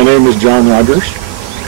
My name is John Rogers.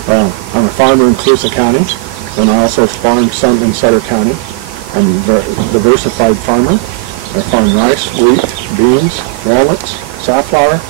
I'm a farmer in Colusa County, and I also farm some in Sutter County. I'm a diversified farmer. I farm rice, wheat, beans, walnuts, safflower,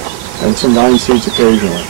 and some vine seeds occasionally.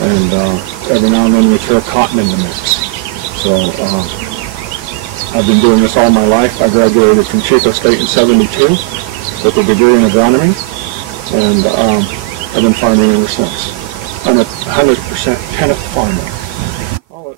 And every now and then we throw cotton in the mix. So I've been doing this all my life. I graduated from Chico State in '72 with a degree in agronomy, and I've been farming ever since. I'm a 100% tenant farmer.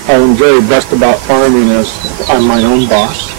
I enjoy best about farming is I'm my own boss.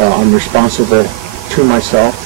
I'm responsible to myself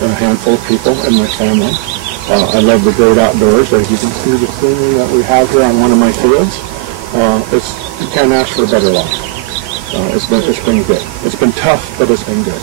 and a handful of people in my family. I love the great outdoors. As you can see the scenery that we have here on one of my fields. You can't ask for a better life. It's been good. It's been tough, but it's been good.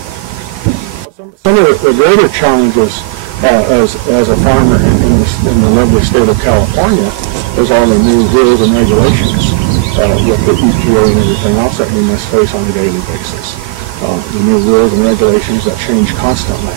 Some of the greater challenges as a farmer in the lovely state of California is all the new rules and regulations with the EPA and everything else that we must face on a daily basis. The new rules and regulations that change constantly.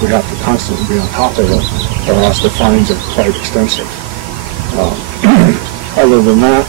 We have to constantly be on top of it, or else the fines are quite extensive. Other than that,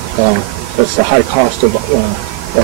it's the high cost of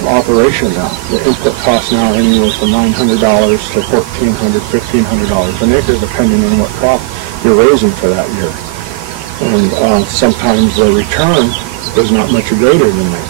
operation now. The input costs now are anywhere from $900 to $1,400, $1,500 an acre, depending on what crop you're raising for that year. And sometimes the return is not much greater than that.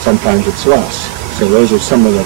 Sometimes it's less. So those are some of the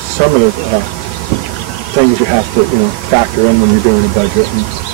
things you have to factor in when you're doing a budget,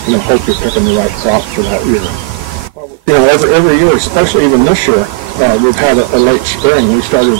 and hope you're picking the right crop for that year. Every year, especially even this year, we've had a late spring. We started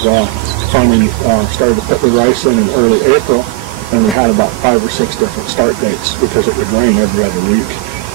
started to put the rice in early April, and we had about 5 or 6 different start dates because it would rain every other week.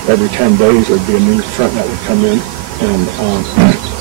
Every 10 days there'd be a new front that would come in, and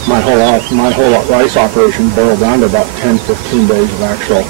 my whole rice operation boiled down to about 10-15 days of actual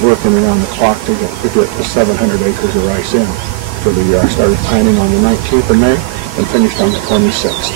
working around the clock to get the 700 acres of rice in for the year. I started planting on the 19th of May and finished on the 26th.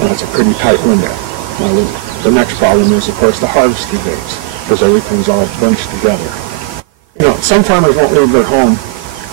That's a pretty tight window. Now, the next problem is, of course, the harvesting dates, because everything's all bunched together. Some farmers won't leave their home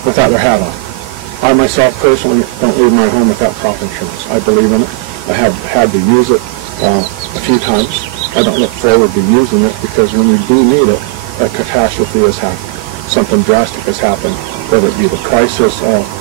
without their hat on. I myself personally don't leave my home without crop insurance. I believe in it. I have had to use it a few times. I don't look forward to using it because when we do need it, a catastrophe has happened. Something drastic has happened, whether it be the price has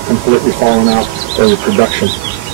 completely fallen out or the production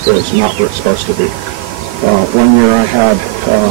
is not where it's supposed to be. One year I had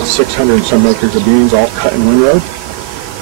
600 and some acres of beans all cut in windrow,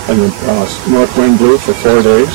and the north wind blew for 4 days.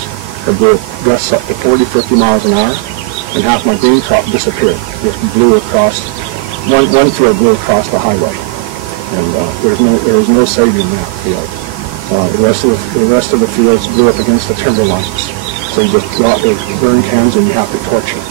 It blew gusts up to 40-50 miles an hour, and half my bean crop disappeared. Just blew across, one field blew across the highway, and there was no saving that field. The rest of the fields blew up against the timber lines. So you just go out there with burn cans and you have to torch it.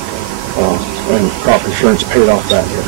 And crop insurance paid off that year.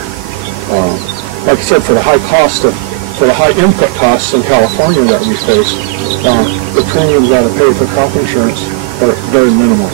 Like I said, for the high input costs in California that we face, the premiums that are paid for crop insurance are very minimal.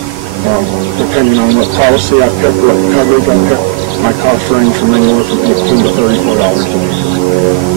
Depending on what policy I pick, what coverage I pick, my costs range from anywhere from $18 to $34 a year.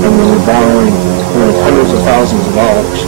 And when we're borrowing hundreds of thousands of dollars,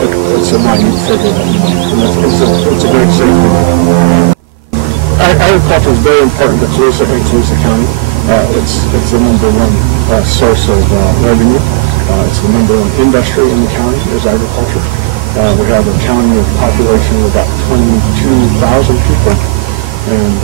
it's a minute figure that we need. And it's a great safety net. Agriculture is very important to Colusa and Colusa County. It's the #1 source of revenue. It's the #1 industry in the county is agriculture. We have a county of population of about 22,000 people, and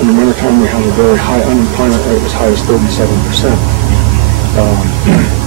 in the wintertime we have a very high unemployment rate, as high as 37%.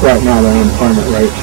Right now the unemployment rate,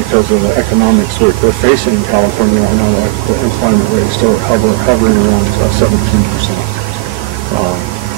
because of the economics we're facing in California right now, the employment rate is still hovering around 17%.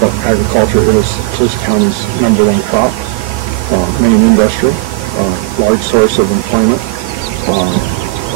But agriculture is Colusa County's #1 crop, main industry, large source of employment.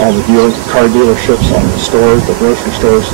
All the car dealerships, all the stores, the grocery stores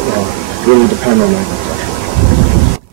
really depend on agriculture.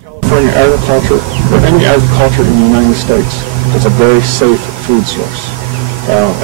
California agriculture, or any agriculture in the United States, is a very safe food source.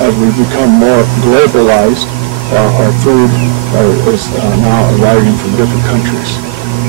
As we become more globalized, our food is now arriving from different countries.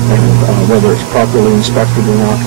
And whether it's properly inspected or not,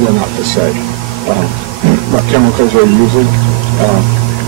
we're not to say. What chemicals we're using,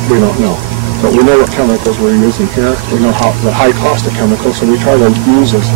we don't know. But we know what chemicals we're using here. We know the high cost of chemicals, so we try to use as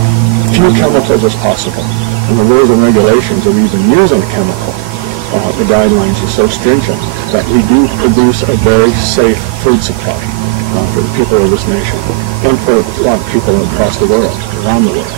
few chemicals as possible. And the rules and regulations of even using a chemical the guidelines are so stringent that we do produce a very safe food supply for the people of this nation and for a lot of people across the world, around the world.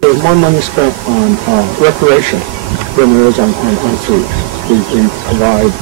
There's more money spent on recreation than there is on food. We provide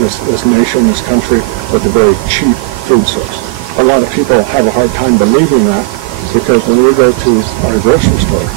this nation, this country, with a very cheap food source. A lot of people have a hard time believing that because when we go to our grocery store,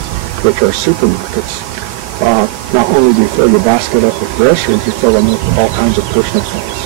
which are supermarkets, not only do you fill your basket up with groceries, you fill them with all kinds of personal things.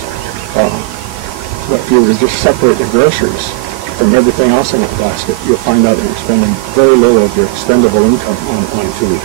But if you were to just separate the groceries from everything else in that basket, you'll find out that you're spending very little of your expendable income on food.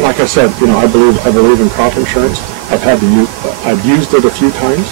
Like I said, I believe in crop insurance. I've used it a few times.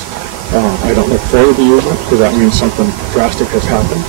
I don't look forward to using it because that means something drastic has happened.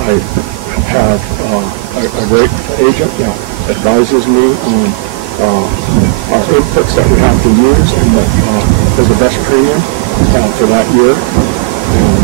I have a great agent that advises me on our inputs that we have to use and that is the best premium for that year. And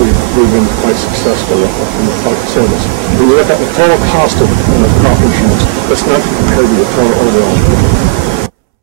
we've been quite successful in the product service. When you look at the total cost of crop insurance, it's not compared to the total overall.